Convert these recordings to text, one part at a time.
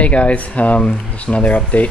Hey guys, just another update.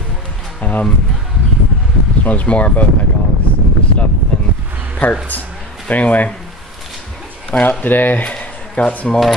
This one's more about hydraulics and stuff and parts. But anyway, went out today, got some more.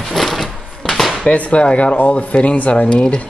Basically, I got all the fittings that I need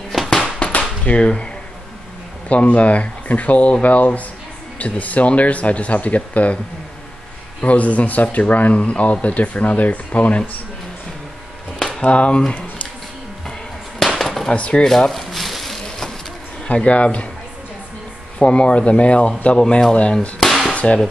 to plumb the control valves to the cylinders. I just have to get the hoses and stuff to run all the different other components. I screwed up. I grabbed 4 more of the double male ends instead of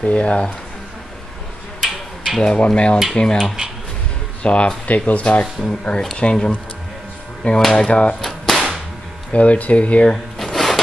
the one male and female. So I'll have to take those back or exchange them. Anyway, I got the other 2 here.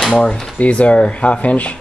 More. These are half inch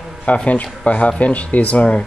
by half inch. These are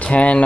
10.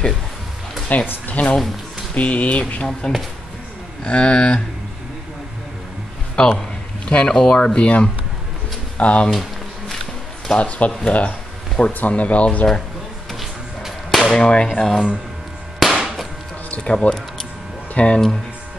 Shoot, I think it's 10 OBE or something. 10 ORBM. That's what the ports on the valves are. But anyway, just a couple of 10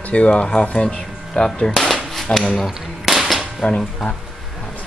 to half inch adapter, and then the running flaps.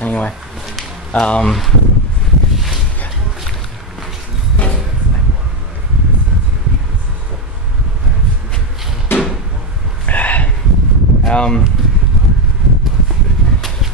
Anyway,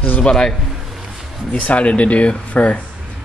this is what I decided to do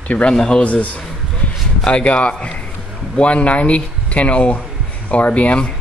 to run the hoses. I got 190 10 ORBM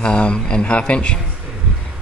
and half inch.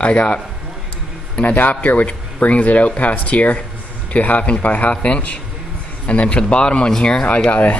I got an adapter which brings it out past here to half inch by half inch, and then for the bottom one here, I got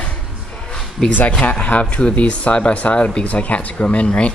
because I can't have 2 of these side by side because I can't screw them in, right?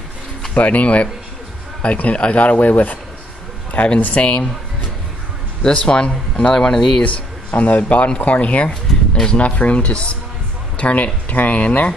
But anyway, I got away with having the same. This one, another one of these on the bottom corner here. There's enough room to turn it in there.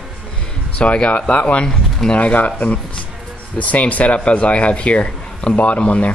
So I got that one, and then I got the same setup as I have here on the bottom one there.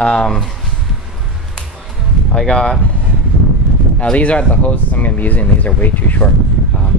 Now these aren't the hoses I'm going to be using. These are way too short.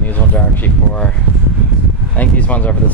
These ones are actually for, I think these ones are for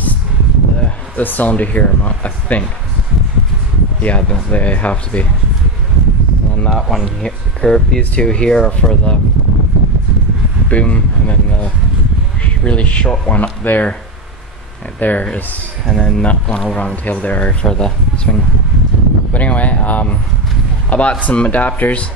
the cylinder here, I think. Yeah, they have to be. And that one here, these 2 here are for the boom, and then the really short one up there, right there is, and then that one over on the tail there are for the swing. But anyway, I bought some adapters,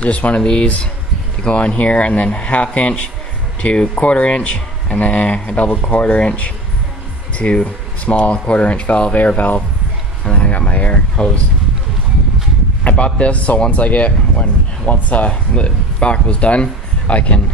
just one of these to go on here, and then half inch to 1/4 inch, and then a double 1/4 inch to small 1/4 inch valve, air valve, and then I got my air hose. I bought this so once the back was done, I can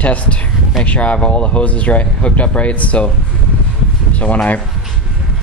test, make sure I have all the hoses hooked up right, so when I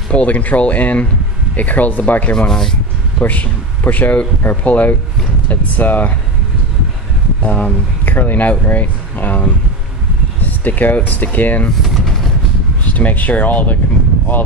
pull the control in, it curls the bucket. When I push out or pull out, it's curling out, right? Stick out, stick in, just to make sure all the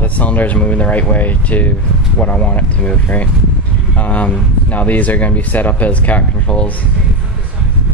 cylinders are moving the right way to what I want it to move, right? Now these are going to be set up as cat controls.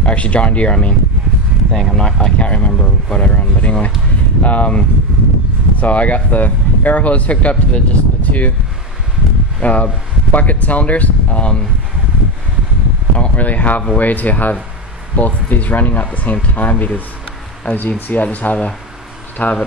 Actually, John Deere, I can't remember what I run, but anyway. So I got the air hose hooked up to just the 2 bucket cylinders. I don't really have a way to have both of these running at the same time because, as you can see, I just have it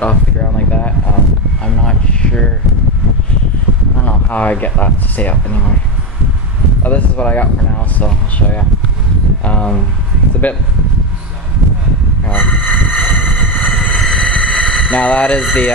off the ground like that. I'm not sure. I don't know how I get that to stay up anyway. Well, this is what I got for now, so I'll show you. It's a bit. Now that is the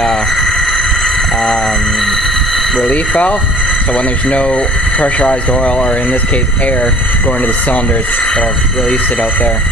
relief valve. So when there's no pressurized oil, or in this case air, going to the cylinders, it'll release it out there.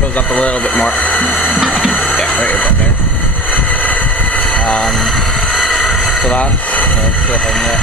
Goes up a little bit more. Yeah, right about there. So let's see if I can get.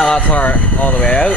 now that's all the way out.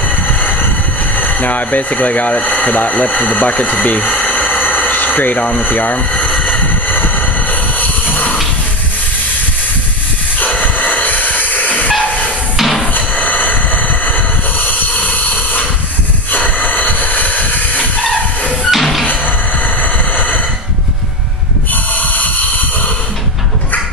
Now I basically got it for that lip of the bucket to be straight on with the arm.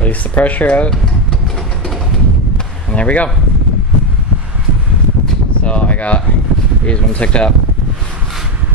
Release the pressure out. And there we go. So I got these ones hooked up.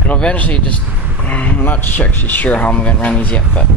And eventually just, I'm not actually sure how I'm going to run these yet, but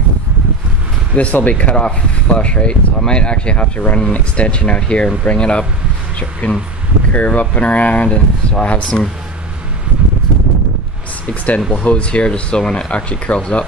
this will be cut off flush, right? So I might actually have to run an extension out here and bring it up so it can curve up and around. And so I have some extendable hose here just so when it actually curls up.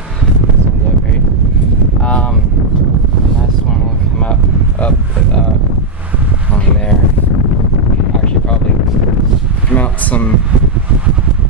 Right? This one will come up with on there. Actually probably mount some,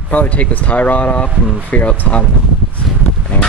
probably take this tie rod off and figure out how to, anyway.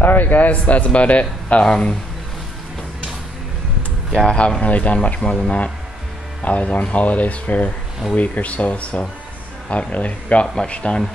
Alright guys, that's about it. Yeah, I haven't really done much more than that. I was on holidays for a week or so, so I haven't really got much done.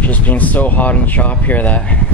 Just been so hot in the shop here that I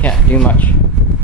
can't do much.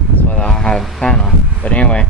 That's why I have a fan on. But anyway,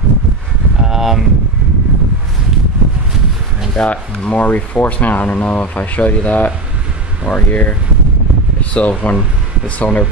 I got more reinforcement. I don't know if I showed you that or here. So when the cylinder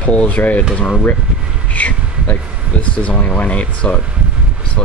pulls right, it doesn't rip. Like this is only 1/8, so it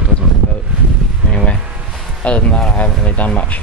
doesn't rip out. Anyway, other than that, I haven't really done much.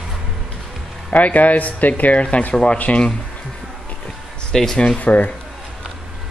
Alright guys, take care. Thanks for watching. Stay tuned for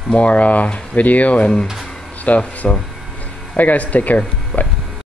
more video and stuff. So, alright guys, take care.